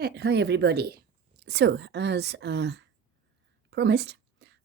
Right, hi everybody. So, as promised,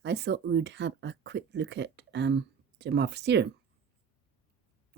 I thought we'd have a quick look at the Moivres theorem,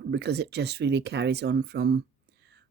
because it just really carries on from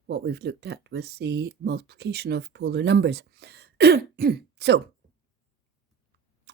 what we've looked at with the multiplication of polar numbers. So,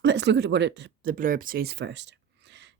let's look at what the blurb says first.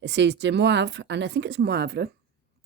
It says de Moivre, and I think it's Moivre.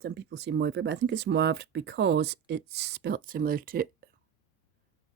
Some people say Moivre, but I think it's Moivre because it's spelt similar to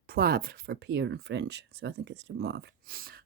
poivre for pear in French, so I think it's de Moivre.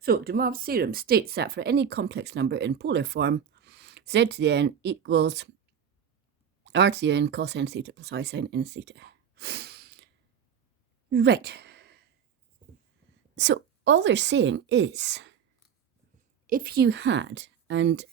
So de Moivre's theorem states that for any complex number in polar form, z to the n equals r to the n cos n theta plus I sin n theta. Right. So all they're saying is, if you had, and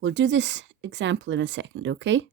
we'll do this example in a second, okay?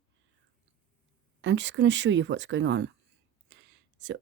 I'm just going to show you what's going on. So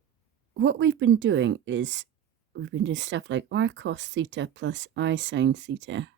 what we've been doing is we've been doing stuff like r cos theta plus I sin theta,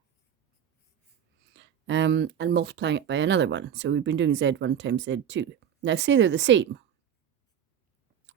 and multiplying it by another one. So we've been doing z1 times z2. Now say they're the same.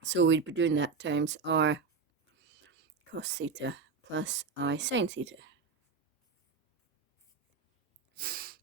So we'd be doing that times r cos theta plus I sin theta.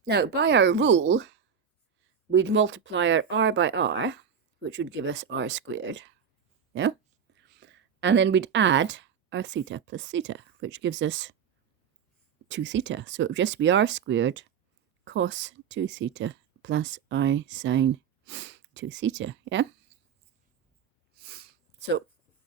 Now by our rule, we'd multiply our r by r, which would give us r squared. Yeah? And then we'd add our theta plus theta, which gives us 2 theta. So it would just be r squared cos 2 theta plus I sin 2 theta, yeah? So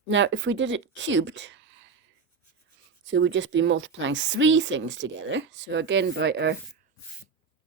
now if we did it cubed, so we'd just be multiplying 3 things together. So again, by our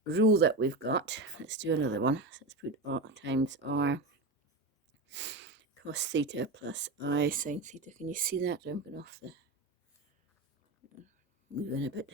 rule that we've got, let's do another one. So let's put r times r cos theta plus I sin theta. Can you see that? I'm going off the, move in a bit.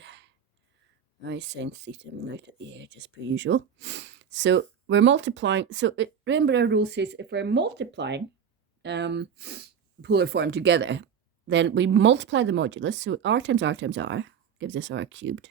I sin theta, I'm out at the edge as per usual. So we're multiplying. So remember our rule says if we're multiplying polar form together, then we multiply the modulus. So r times r times r gives us r cubed.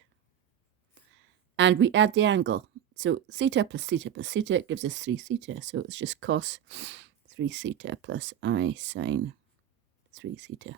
And we add the angle. So theta plus theta plus theta gives us 3 theta. So it's just cos 3 theta plus I sin 3 theta.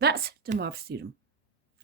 That's de Moivre's theorem.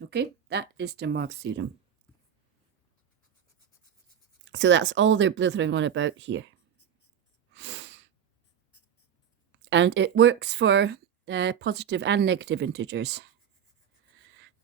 Okay, that is de Moivre's theorem. So that's all they're blithering on about here. And it works for positive and negative integers.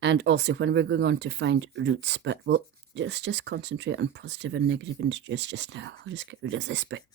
And also when we're going on to find roots, but we'll just concentrate on positive and negative integers just now. I'll just get rid of this bit.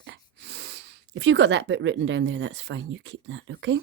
If you've got that bit written down there, that's fine. You keep that, okay?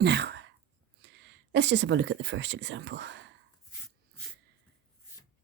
Now, let's just have a look at the first example.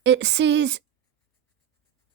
It says,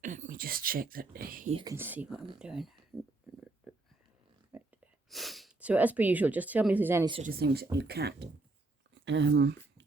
let me just check that you can see what I'm doing. Right. So as per usual, just tell me if there's any sort of things that you can't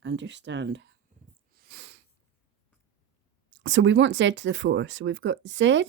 understand. So we want z to the 4. So we've got z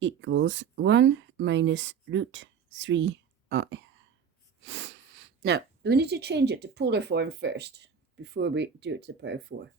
equals 1 minus root 3i. Now, we need to change it to polar form first before we do it to the power 4.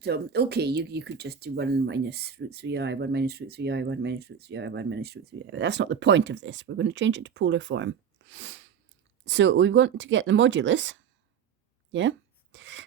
So, okay, you could just do 1 minus root 3i, 1 minus root 3i, 1 minus root 3i, 1 minus root 3i. But that's not the point of this. We're going to change it to polar form. So we want to get the modulus, yeah?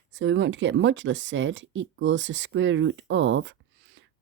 So we want to get modulus z equals the square root of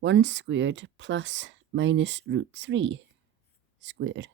1 squared plus minus root 3 squared.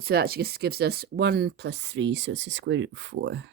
So that just gives us 1 plus 3, so it's the square root of 4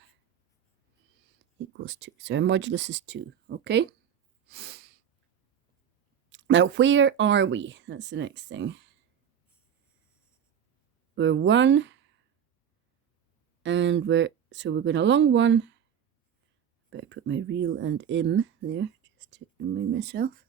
equals 2. So our modulus is 2, okay? Now, where are we? That's the next thing. We're 1, and we're going along 1. Better put my real and im there, just to remind myself.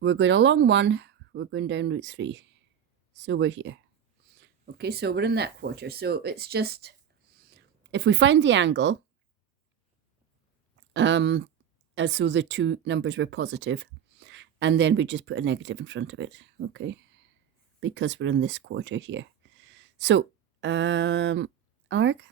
We're going along 1, we're going down root 3. So we're here. Okay, so we're in that quarter. So it's just, if we find the angle, as though the two numbers were positive, and then we just put a negative in front of it, okay, because we're in this quarter here. So arg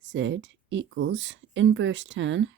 z equals inverse tan,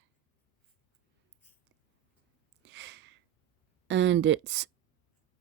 and it's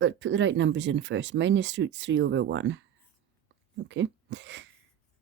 let's put the right numbers in first. Minus root 3 over 1. Okay.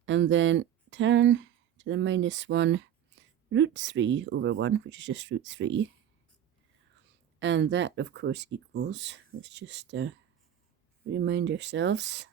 And then tan to the minus 1 root 3 over 1, which is just root 3. And that, of course, equals, let's just remind ourselves,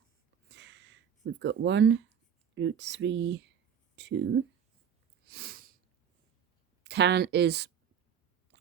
we've got 1 root 3, 2. Tan is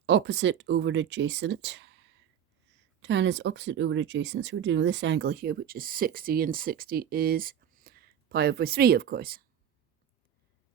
opposite over adjacent. Tan is opposite over adjacent, so we're doing this angle here, which is 60, and 60 is pi over 3, of course.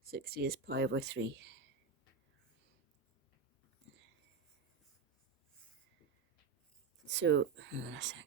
60 is pi over 3. So, hang on a sec.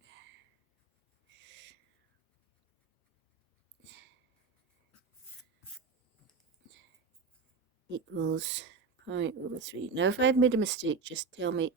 Equals pi over 3. Now, if I've made a mistake, just tell me.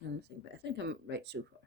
But I think I'm right so far.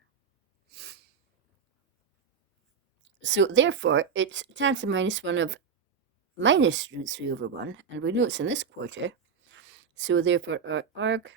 So, therefore, it's tan to the minus 1 of minus root 3 over 1, and we know it's in this quarter. So, therefore, our arg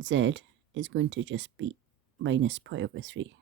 z is going to just be minus pi over 3.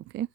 Okay?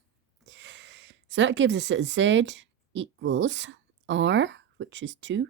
So, that gives us that z equals r, which is 2.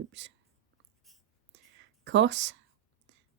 Oops. Cos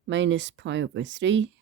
minus pi over 3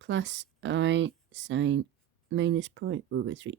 plus I sine minus pi over 3.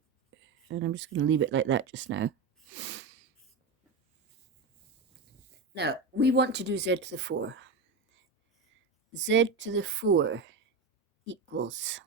And I'm just going to leave it like that just now. Now, we want to do z to the 4. Z to the 4 equals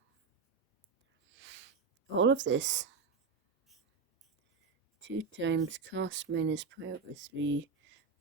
all of this, 2 times cos minus pi over 3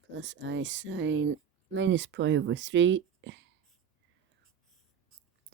plus I sine minus pi over 3 to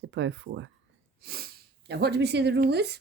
the power 4. Now, what do we say the rule is?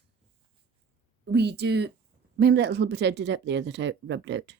We do, remember that little bit I did up there that I rubbed out?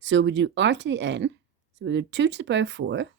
So we do r to the n, so we do 2 to the power 4.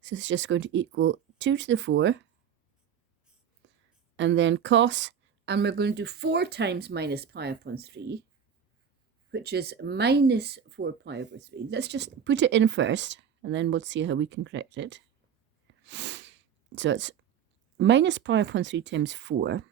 So it's just going to equal 2 to the 4. And then cos, and we're going to do 4 times minus pi upon 3, which is minus 4 pi over 3. Let's just put it in first, and then we'll see how we can correct it. So it's minus pi upon 3 times 4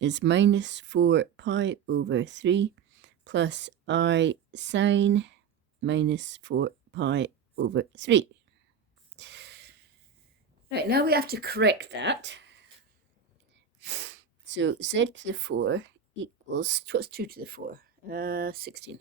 is minus 4 pi over 3 plus I sine minus 4 pi over 3. Right, now we have to correct that. So z to the 4 equals, what's 2 to the 4? 16.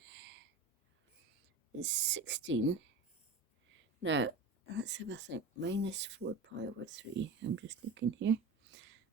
Is 16. Now, let's have a think. Minus 4 pi over 3. I'm just looking here.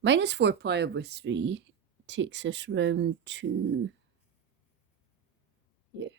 Minus 4 pi over 3 takes us round to here.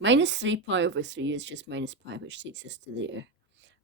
Minus 3 pi over 3 is just minus pi, which takes us to there.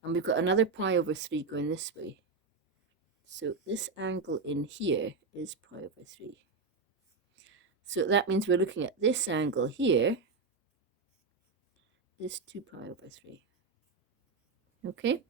And we've got another pi over 3 going this way. So this angle in here is pi over 3. So that means we're looking at this angle here is 2 pi over 3. Okay?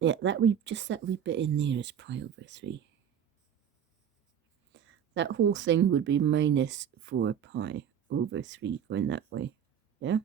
Yeah, that wee bit in there is pi over 3. That whole thing would be minus 4 pi over 3 going that way. Yeah?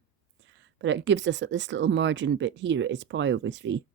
But it gives us that this little margin bit here is pi over 3.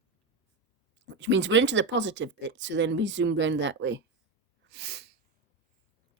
Which means we're into the positive bit, so then we zoom round that way.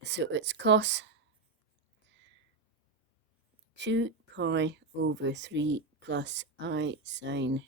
So it's cos 2 pi over 3 plus I sine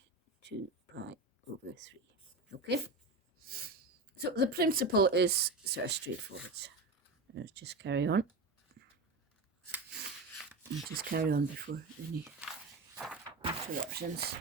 2 pi over 3. Okay? So the principle is sort of straightforward. Let's just carry on. Just carry on before any interruptions.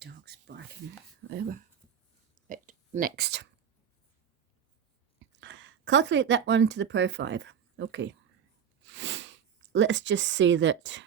Dogs barking, whatever. Right, next. Calculate that one to the power 5. Okay. Let's just say that,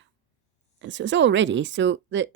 so it's all ready, so that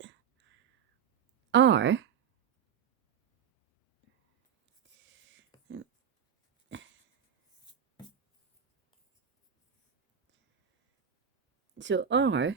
r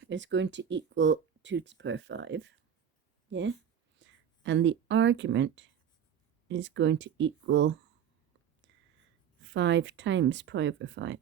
is going to equal 2 to the power 5, yeah? And the argument is going to equal 5 times pi over 5,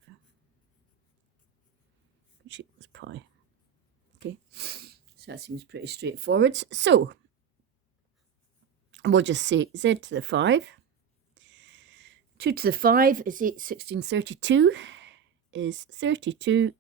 which equals pi. Okay, so that seems pretty straightforward. So And we'll just say z to the 5. 2 to the 5 is 8, 16, 32 is 32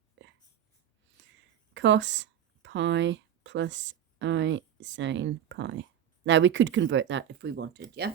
cos pi plus I sine pi. Now we could convert that if we wanted, yeah?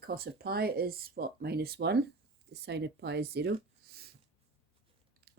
Cos of pi is what? Minus 1. The sine of pi is 0.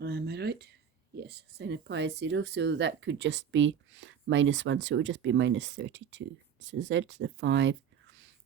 Am I right? Yes, sine of pi is 0, so that could just be minus 1, so it would just be minus 32. So z to the 5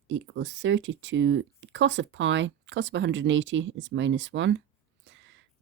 equals 32 cos of pi, cos of 180 is minus 1,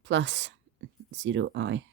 plus 0I,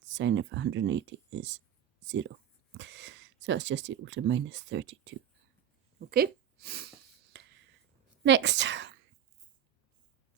sine of 180 is 0. So that's just equal to minus 32. Okay? Next,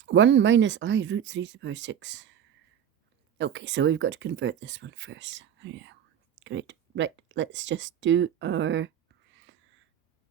1 minus I root 3 to the power 6. Okay, so we've got to convert this one first. Yeah, great. Right, let's just do our,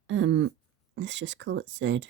let's just call it Z.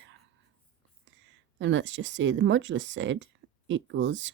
And let's just say the modulus Z equals,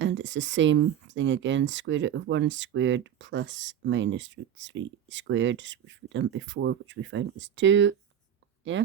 and it's the same thing again, square root of 1 squared plus minus root 3 squared, which we've done before, which we found was 2. Yeah?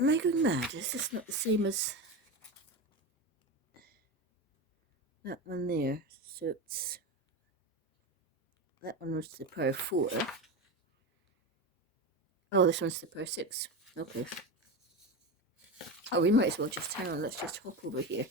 Am I going mad? Is this not the same as that one there? So it's, that one was to the power 4. Oh, this one's to the power 6. Okay. Oh, we might as well just, hang on, let's just hop over here.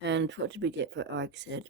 And what did we get for arg z?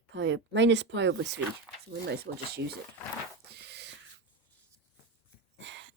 Minus pi over 3. So we might as well just use it.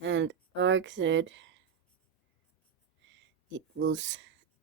And arg z equals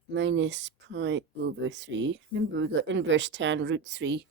minus pi over 3. Remember, we got inverse tan root 3,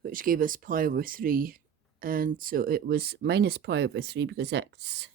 which gave us pi over 3. And so it was minus pi over 3 because that's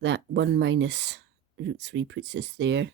that 1 minus root 3 puts us there.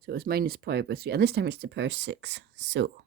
So it was minus pi over 3. And this time it's to the power 6. So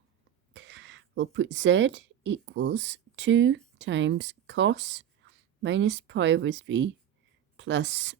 we'll put z equals 2 times cos minus pi over 3 plus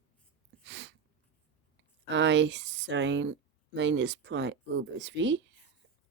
I sine minus pi over 3.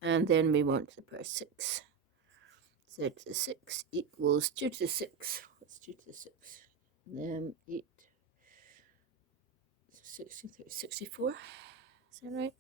And then we want the power 6. Z to the 6 equals 2 to the 6. What's 2 to the 6? 8, 16, 30, 64. Is that right?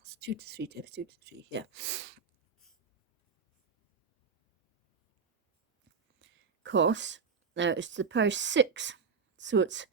It's 2 to 3 times 2 to 3, yeah. Cos, now it's to the power 6, so it's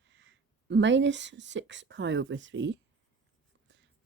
minus 6 pi over 3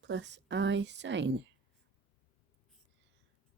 plus I sine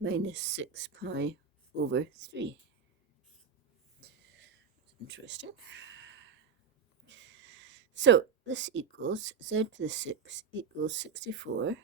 minus 6 pi over 3. Interesting. So this equals z to the 6 equals 64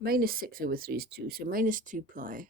minus 6 over 3 is 2, so minus 2 pi.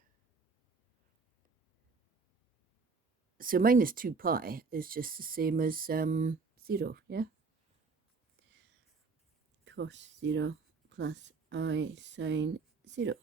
So minus 2 pi is just the same as 0, yeah? Cos 0 plus I sine 0.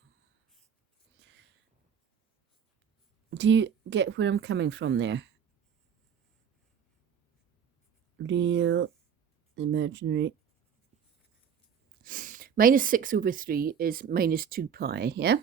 Do you get where I'm coming from there? Real, imaginary. Minus 6 over 3 is minus 2 pi, yeah?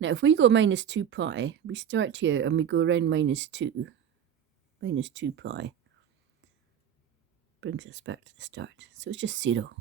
Now, if we go minus 2 pi, we start here and we go around minus 2 pi. Brings us back to the start. So it's just 0.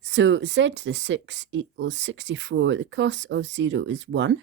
So z to the 6 equals 64. The cos of 0 is 1.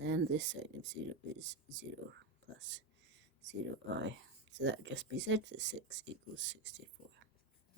And this side of 0 is 0 plus 0i. So that would just be z to the 6 equals 64.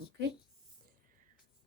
Okay?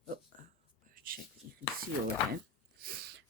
Oh, better check that you can see all that.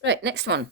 Right, next one.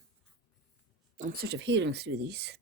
I'm sort of hearing through these.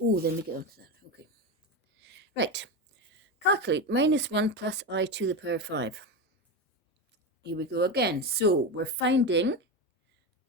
Oh, then we get on to that. Okay. Right. Calculate minus 1 plus I to the power 5. Here we go again. So we're finding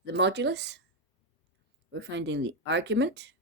the modulus. We're finding the argument.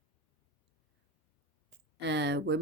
We're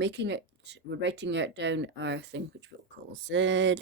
writing it down our thing, which we'll call z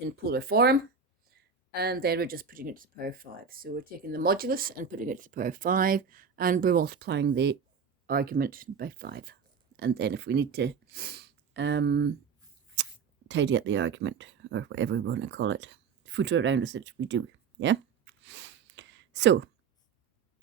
in polar form. And then we're just putting it to the power 5. So we're taking the modulus and putting it to the power 5. And we're multiplying the argument by 5. And then if we need to tidy up the argument, or whatever we want to call it, footer around with it, we do, yeah? So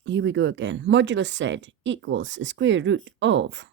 here we go again. Modulus z equals the square root of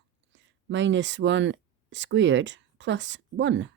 minus 1 squared plus 1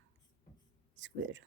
squared.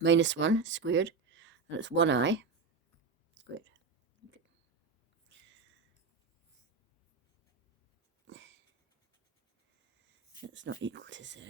Minus 1 squared, and it's 1i squared. Okay. That's not equal to z.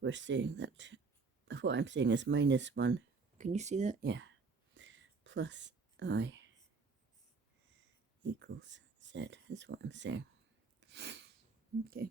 We're saying that, what I'm saying is minus 1. Can you see that? Yeah. Plus I equals z is what I'm saying. Okay.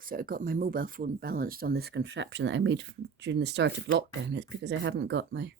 So I got my mobile phone balanced on this contraption that I made during the start of lockdown. It's because I haven't got my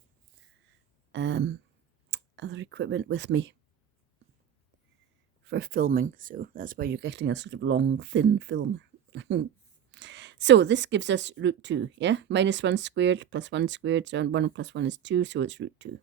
other equipment with me for filming, so that's why you're getting a sort of long, thin film. So this gives us root 2, yeah? Minus 1 squared plus 1 squared, so 1 plus 1 is 2, so it's root 2.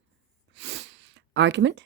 Argument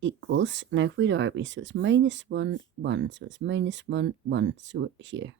equals, now where are we? So it's minus 1, 1, so it's minus 1, 1, so we're here.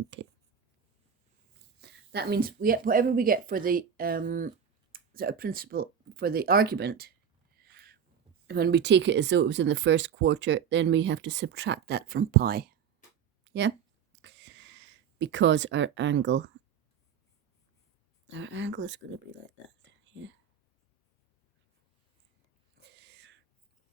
Okay. That means whatever we get for the sort of principle for the argument, when we take it as though it was in the first quarter, then we have to subtract that from pi. Yeah? Because our angle is going to be like that. Yeah.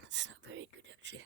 That's not very good, actually.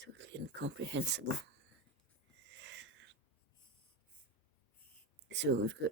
Totally incomprehensible. So we've got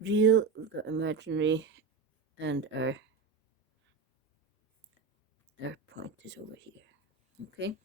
real, we've got imaginary, and our point is over here. Okay.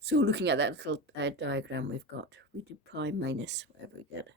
So looking at that little diagram we've got, we do pi minus whatever we get.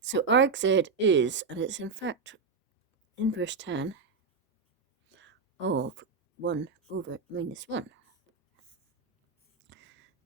So arg z is, and it's in fact inverse tan of 1 over minus 1.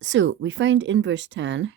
So we find inverse tan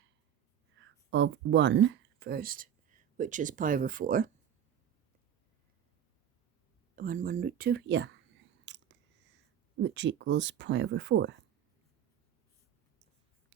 of 1 first, which is pi over 4. 1 root 2, yeah, which equals pi over 4.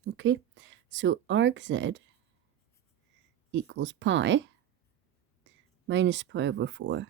Okay, so arg z equals pi minus pi over 4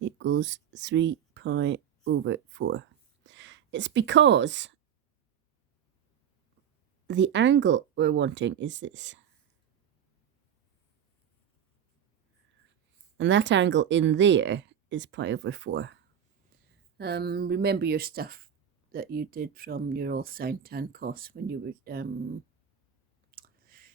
equals 3 pi over 4. It's because the angle we're wanting is this. And that angle in there is pi over 4. Remember your stuff that you did from your all sine tan cos when you were in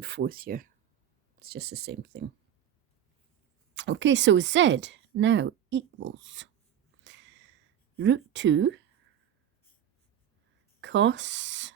4th year. It's just the same thing. Okay, so z now equals root 2 cos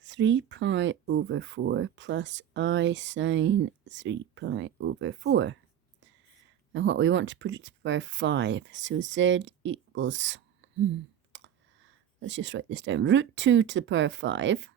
3 pi over 4 plus I sine 3 pi over 4. Now what we want to put it to the power 5. So z equals, let's just write this down, root 2 to the power 5.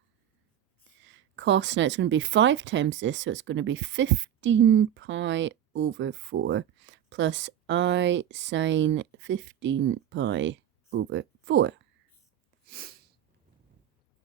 Cos, now it's going to be 5 times this, so it's going to be 15 pi over 4 plus I sine 15 pi over 4.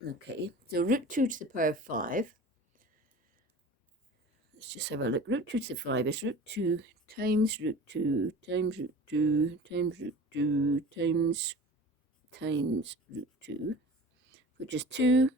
Okay, so root 2 to the power 5. Let's just have a look. Root 2 to the 5 is root 2 times root 2 times root 2 times root 2 times root 2, which is 2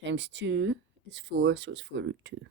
times 2 is 4, so it's 4 root 2.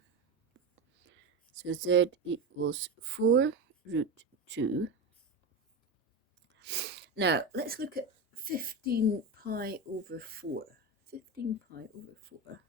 So z equals 4 root 2. Now, let's look at 15 pi over 4. 15 pi over 4.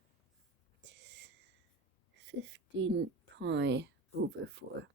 15 pi over 4.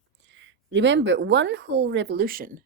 Remember, 1 whole revolution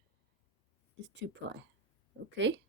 is 2 pi. Okay?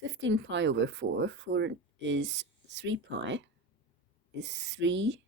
15 pi over 4. 4 is 3 pi. Is 3.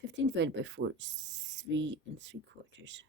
15 divided by 4 is 3 3/4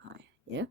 pi. Yeah?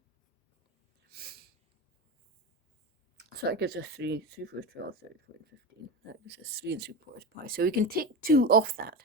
So that gives us 3, 3, 4, 12, 34, 15. That gives us 3 3/4 pi. So we can take 2 off that.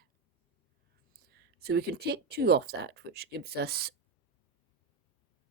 So we can take 2 off that, which gives us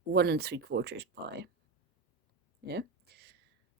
1 3/4 pi. Yeah?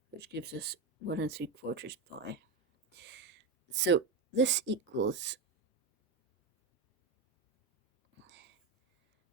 Which gives us 1 3/4 pi. So this equals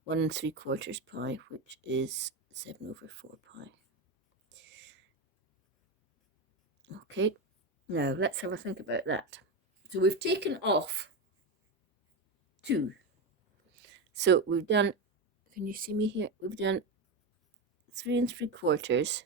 1 3/4 pi, which is 7 over 4 pi. Okay, now let's have a think about that. So we've taken off 2. So we've done, can you see me here? We've done 3 3/4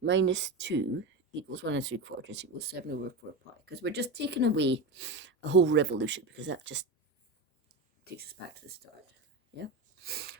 minus 2 equals 1 3/4 equals 7 over 4 pi. Because we're just taking away a whole revolution, because that just takes us back to the start. Yeah?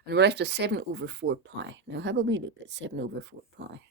And we're left with 7 over 4 pi. Now have a wee look at 7 over 4 pi.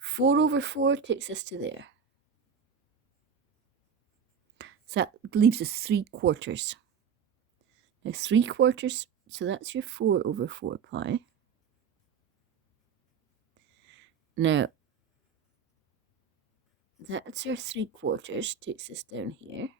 4 over 4 takes us to there. So that leaves us 3/4. Now 3/4, so that's your 4 over 4 pi. Now, that's your 3/4, takes us down here.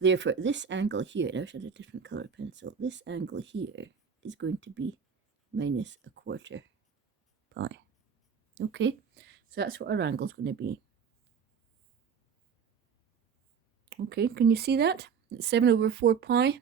Therefore, this angle here, now I should have a different color pencil, this angle here is going to be minus 1/4 pi. Okay, so that's what our angle is going to be. Okay, can you see that? It's 7 over 4 pi.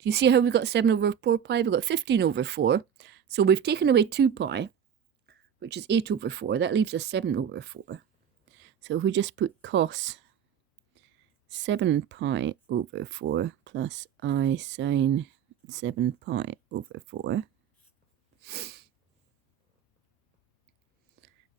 Do you see how we got 7 over 4 pi? We've got 15 over 4. So we've taken away 2 pi, which is 8 over 4. That leaves us 7 over 4. So if we just put cos 7 pi over 4 plus I sine 7 pi over 4.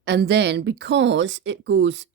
And then because it goes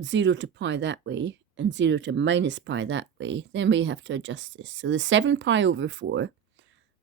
0 to pi that way and 0 to minus pi that way, then we have to adjust this. So the 7 pi over 4,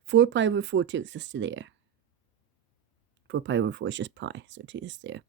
4 pi over 4 takes us to there. 4 pi over 4 is just pi, so it takes us there.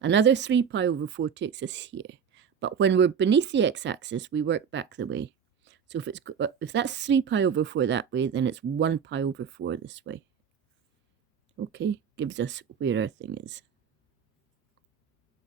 Another 3 pi over 4 takes us here. But when we're beneath the x-axis, we work back the way. So if that's 3 pi over 4 that way, then it's 1 pi over 4 this way. Okay, gives us where our thing is.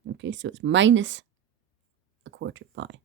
Okay, so it's minus 1/4 pi.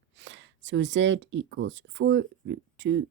So z equals 4 root 2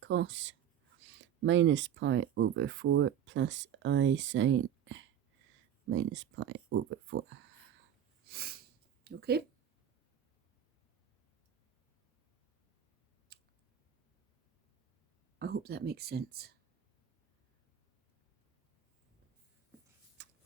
cos minus pi over 4 plus I sine minus pi over 4. Okay. I hope that makes sense.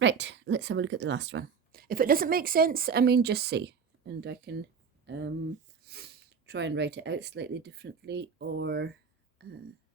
Right, let's have a look at the last one. If it doesn't make sense, I mean, just say, and I can try and write it out slightly differently, or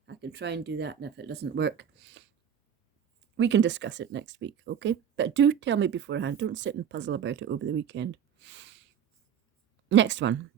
I can try and do that, and if it doesn't work, we can discuss it next week, okay? But do tell me beforehand. Don't sit and puzzle about it over the weekend. Next one.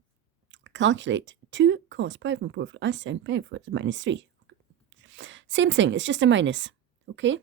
Calculate 2 cos pi over 4 I sine pi over 4 is minus 3. Same thing, it's just a minus, okay?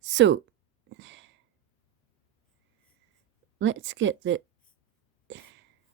So, let's get the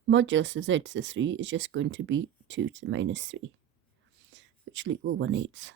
modulus of z to the 3 is just going to be 2 to the minus 3, which will equal 1/8.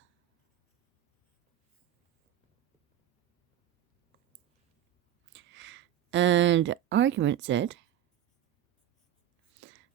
And argument z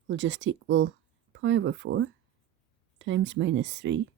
will just equal pi over 4 times minus 3,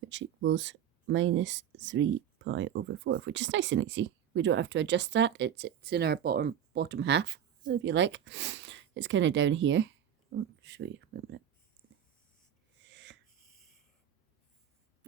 which equals minus 3 pi over 4, which is nice and easy. We don't have to adjust that. It's in our bottom half, if you like. It's kind of down here. I'll show you a minute.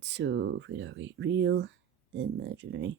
So, where are we? Real, imaginary.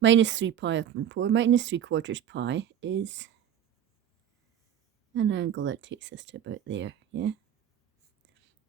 Minus 3 pi upon 4 minus 3/4 pi is an angle that takes us to about there, yeah?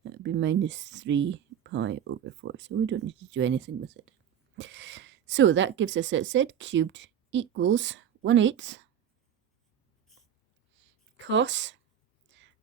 That would be minus 3 pi over 4, so we don't need to do anything with it. So that gives us that z cubed equals 1/8 cos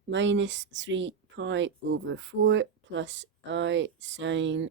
minus 3 pi over 4 plus I sine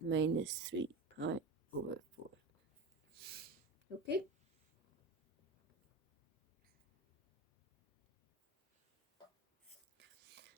minus 3 pi over 4. Okay?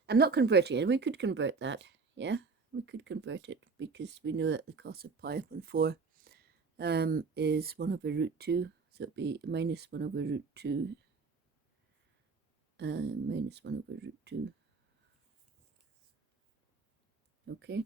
I'm not converting it. We could convert that, yeah? We could convert it because we know that the cos of pi upon 4 is 1 over root 2. So it would be minus 1 over root 2 minus 1 over root 2. Okay?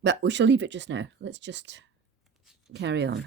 But we shall leave it just now. Let's just carry on.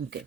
Okay.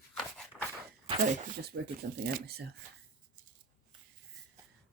Sorry, I'm just working something out myself.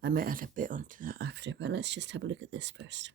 I might add a bit onto that after, but let's just have a look at this first.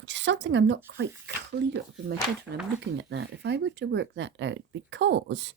Which is something I'm not quite clear up in my head when I'm looking at that. If I were to work that out, because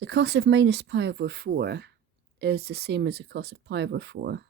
the cos of minus pi over 4 is the same as the cos of pi over 4.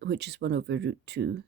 Which is 1 over root 2.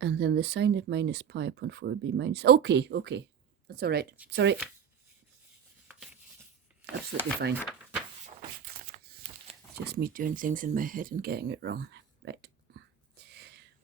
And then the sine of minus pi upon 4 would be minus... Okay. That's all right. Sorry. Absolutely fine. It's just me doing things in my head and getting it wrong. Right.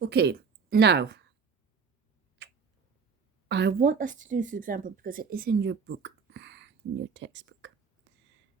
Okay. Now, I want us to do this example because it is in your book, in your textbook.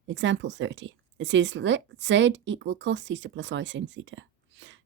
Example 30. It says, let z equal cos theta plus I sin theta.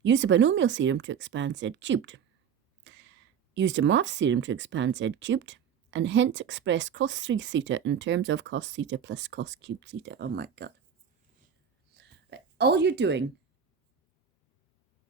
Use the binomial theorem to expand z cubed. Use the Moivres theorem to expand z cubed, and hence express cos 3 theta in terms of cos theta plus cos cubed theta. Oh my God. Right. All you're doing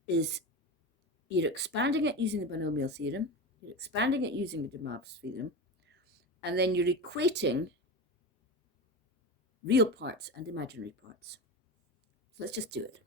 is you're expanding it using the binomial theorem, you're expanding it using the Moivres theorem, and then you're equating real parts and imaginary parts. So let's just do it.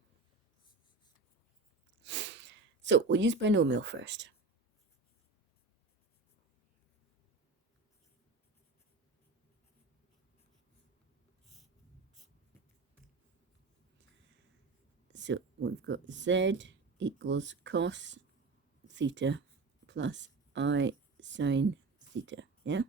So we'll use binomial first. So we've got z equals cos theta plus I sin theta, yeah?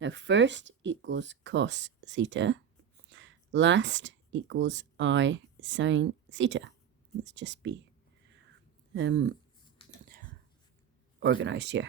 Now first equals cos theta, last equals I sin theta. Let's just be organized here.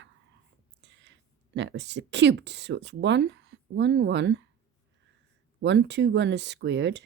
Now it's the cubed, so it's 1, 1, 1, 1, 2, 1 is squared,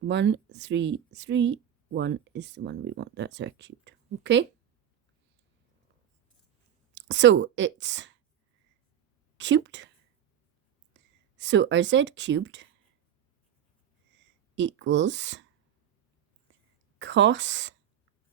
1, 3, 3, 1 is the one we want. That's our cubed. Okay? So it's cubed. So our z cubed equals cos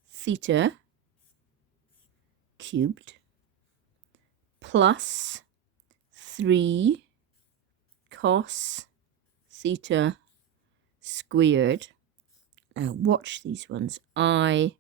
theta cubed plus 3 cos theta squared. Now watch these ones. I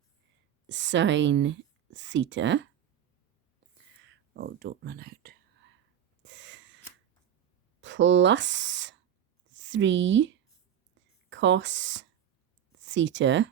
sin theta. Oh, don't run out. Plus 3 cos theta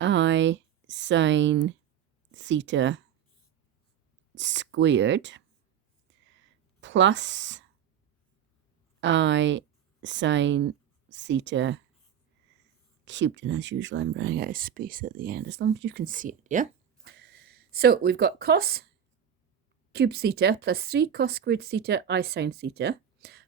I sin theta squared plus I sin theta cubed. And as usual, I'm running out of space at the end, as long as you can see it, yeah? So we've got cos cubed theta plus 3 cos squared theta I sin theta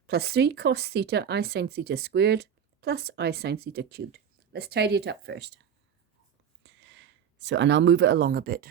plus 3 cos theta I sin theta squared plus I sin theta cubed. Let's tidy it up first. So, and I'll move it along a bit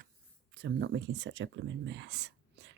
so I'm not making such a blooming mess.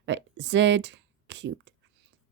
Right, z cubed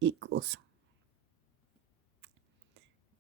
equals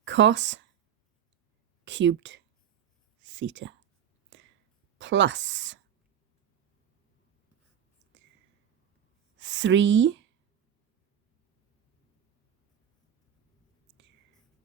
cos cubed theta plus 3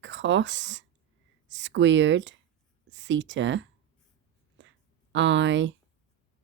cos squared theta I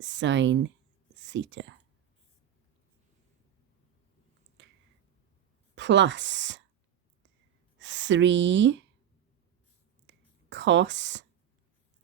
sin theta plus 3 cos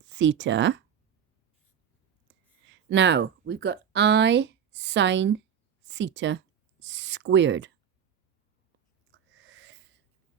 theta. Now we've got I sin theta squared.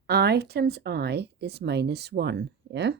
I times I is minus 1, yeah?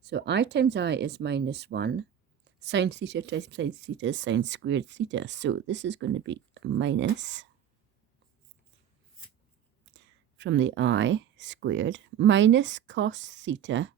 So I times I is minus 1. Sine theta times sine theta is sine squared theta. So this is going to be minus from the I squared minus cos theta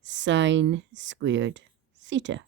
sine squared theta.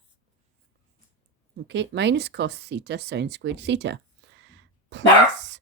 Okay, minus cos theta sine squared theta plus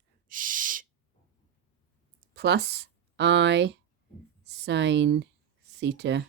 plus I sine theta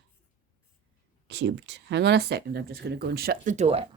cubed. Hang on a second, I'm just going to go and shut the door.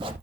I'm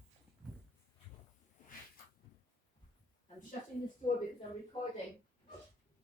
shutting this door because I'm recording.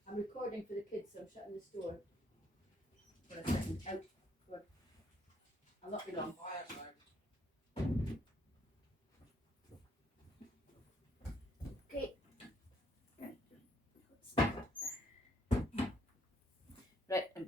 I'm recording for the kids, so I'm shutting this door. For a second. Out. Go on. I'll not be long. Okay. Right, I'm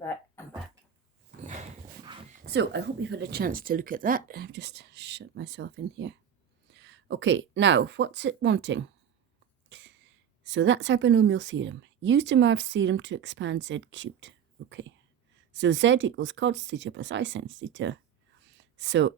back. So I hope you've had a chance to look at that. I've just shut myself in here. Okay, now what's it wanting? So that's our binomial theorem. Use de Moivre's theorem to expand z cubed. Okay, so z equals cos theta plus I sin theta. So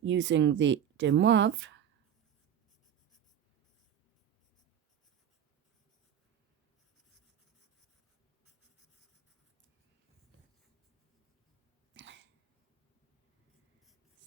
using the de Moivre,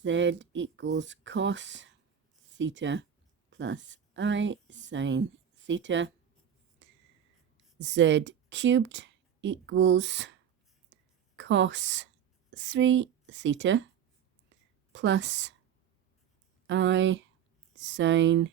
z equals cos theta plus I sin theta. Z cubed equals cos 3 theta plus I sine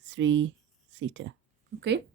3 theta. Okay?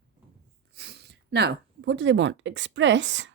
Now, what do they want? Express,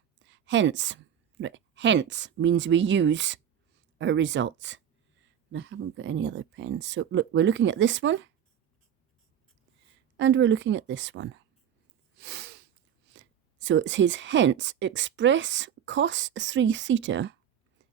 hence. Right, hence means we use our results. And I haven't got any other pens. So look, we're looking at this one. And we're looking at this one. So it says, hence, express cos 3 theta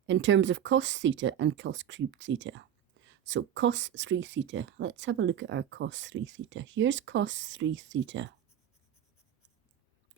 in terms of cos theta and cos cubed theta. So cos 3 theta. Let's have a look at our cos 3 theta. Here's cos 3 theta.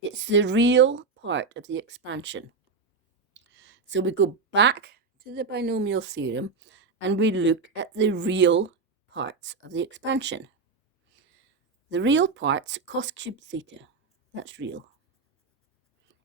It's the real part of the expansion. So we go back to the binomial theorem and we look at the real parts of the expansion. The real parts, cos cubed theta, that's real.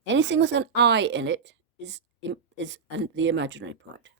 Anything with an I in it is the imaginary part.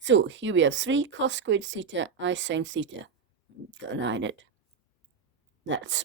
So here we have 3 cos squared theta I sine theta. Got an I in it. That's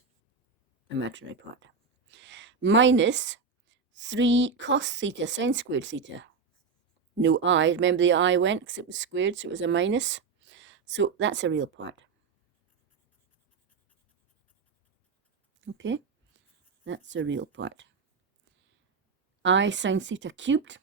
imaginary part. Minus 3 cos theta sine squared theta. No I. Remember the I went because it was squared, so it was a minus. So that's a real part. Okay, that's a real part. I sine theta cubed.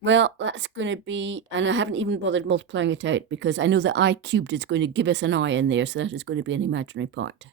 Well, that's going to be, and I haven't even bothered multiplying it out because I know that I cubed is going to give us an I in there, so that is going to be an imaginary part.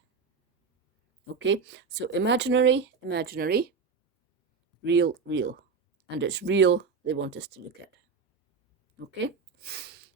Okay, so imaginary, imaginary, real, real. And it's real they want us to look at. Okay,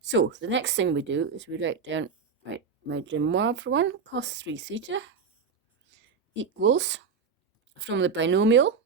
so the next thing we do is we write down, right, my de Moivre one, cos 3 theta equals, from the binomial,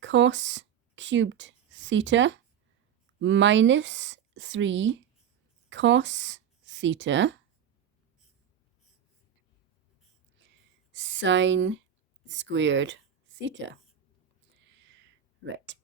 cos cubed theta minus 3 cos theta sine squared theta. Right.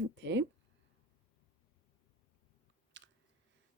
Okay.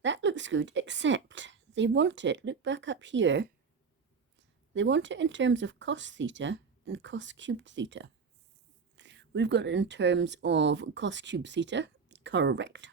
That looks good, except they want it, look back up here, they want it in terms of cos theta and cos cubed theta. We've got it in terms of cos cubed theta, correct.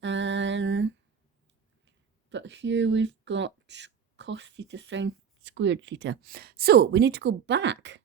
But here we've got cos theta sine squared theta. So we need to go back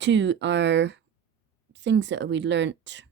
to our things that we learnt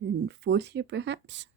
in 4th year perhaps.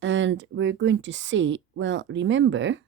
And we're going to say, well, remember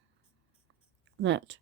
that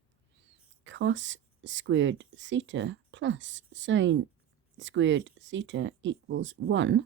cos squared theta plus sine squared theta equals 1,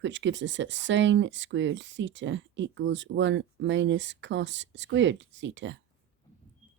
which gives us that sine squared theta equals 1 minus cos squared theta.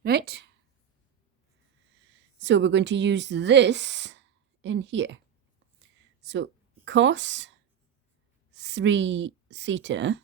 Right? So we're going to use this in here. So cos 3 theta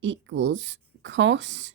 equals cos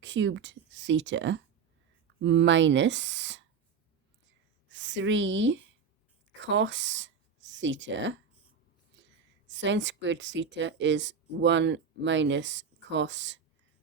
cubed theta minus 3 cos theta. Sine squared theta is 1 minus cos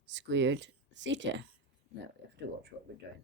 squared theta. Now we have to watch what we're doing.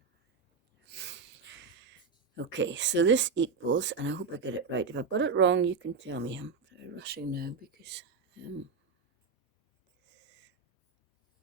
Okay, so this equals, and I hope I get it right. If I've got it wrong, you can tell me. I'm rushing now because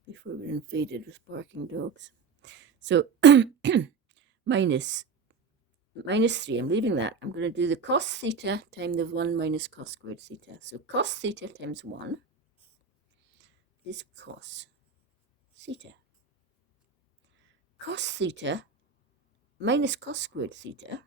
before we're invaded with barking dogs. So minus 3, I'm leaving that. I'm going to do the cos theta times the 1 minus cos squared theta. So cos theta times 1 is cos theta. Cos theta minus cos squared theta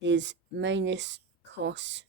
is minus cos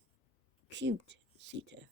cubed theta.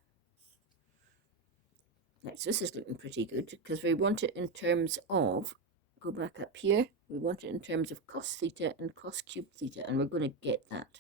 Right, so this is looking pretty good because we want it in terms of, go back up here, we want it in terms of cos theta and cos cubed theta, and we're going to get that.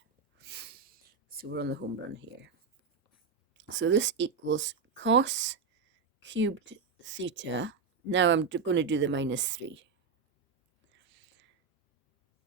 So we're on the home run here. So this equals cos cubed theta. Now I'm going to do the minus 3.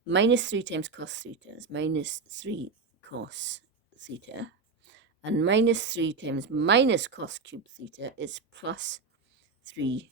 Minus 3 times cos theta is minus 3 cos theta. And minus 3 times minus cos cubed theta is plus 3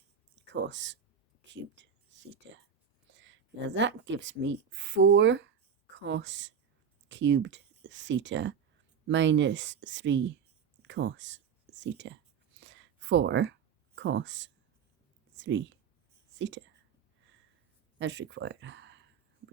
cos cubed theta. Now that gives me 4 cos cubed theta minus 3 cos theta. 4 cos 3 theta as required.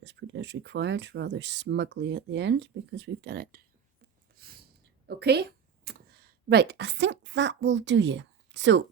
Just put as required rather smugly at the end because we've done it. Okay, right, I think that will do you. So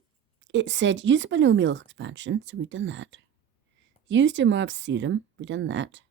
it said use a binomial expansion, so we've done that. Use the Moivres theorem, we've done that.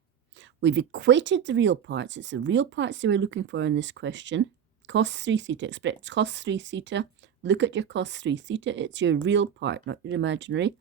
We've equated the real parts. It's the real parts that we're looking for in this question. Cos 3 theta, express cos 3 theta. Look at your cos 3 theta. It's your real part, not your imaginary.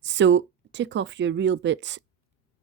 So tick off your real bits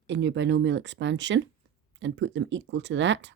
in your binomial expansion and put them equal to that.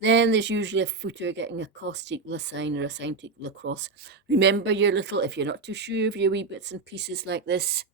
Then there's usually a footer getting a cos to equal a sine or a sine to equal a cos. Remember your little, if you're not too sure of your wee bits and pieces like this,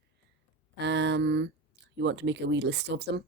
you want to make a wee list of them,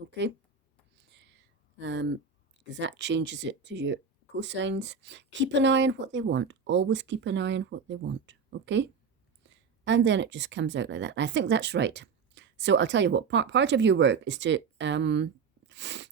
okay? Because that changes it to your cosines. Keep an eye on what they want. Always keep an eye on what they want, okay? And then it just comes out like that. And I think that's right. So I'll tell you what, part of your work is to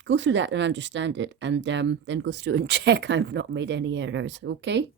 go through that and understand it, and then go through and check I've not made any errors, okay?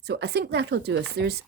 So I think that'll do us. There's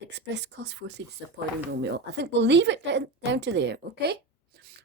express cos 4 theta is a polynomial. I think we'll leave it down to there, okay?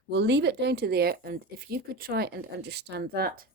We'll leave it down to there, and if you could try and understand that,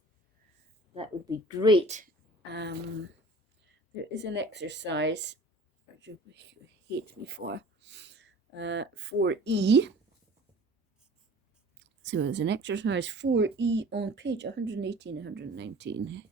that would be great. There is an exercise, which you hate me for 4E. So there's an exercise 4E on page 118, 119.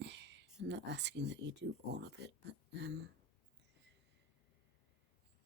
I'm not asking that you do all of it, but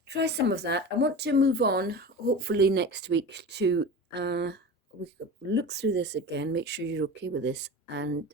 try some of that. I want to move on, hopefully next week, to we look through this again, make sure you're okay with this, and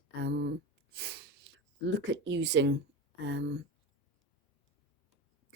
look at using the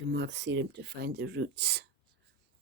Moivres theorem to find the roots.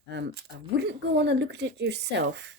I wouldn't go on and look at it yourself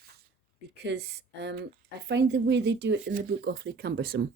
because I find the way they do it in the book awfully cumbersome.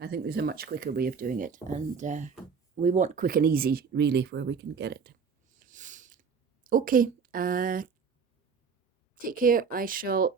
I think there's a much quicker way of doing it, and we want quick and easy, really, where we can get it. Okay, take care. I shall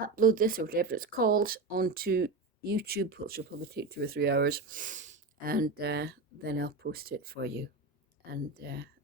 upload this, or whatever it's called, onto YouTube, which will probably take 2 or 3 hours, and then I'll post it for you. And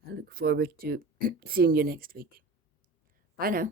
I look forward to seeing you next week. Bye now.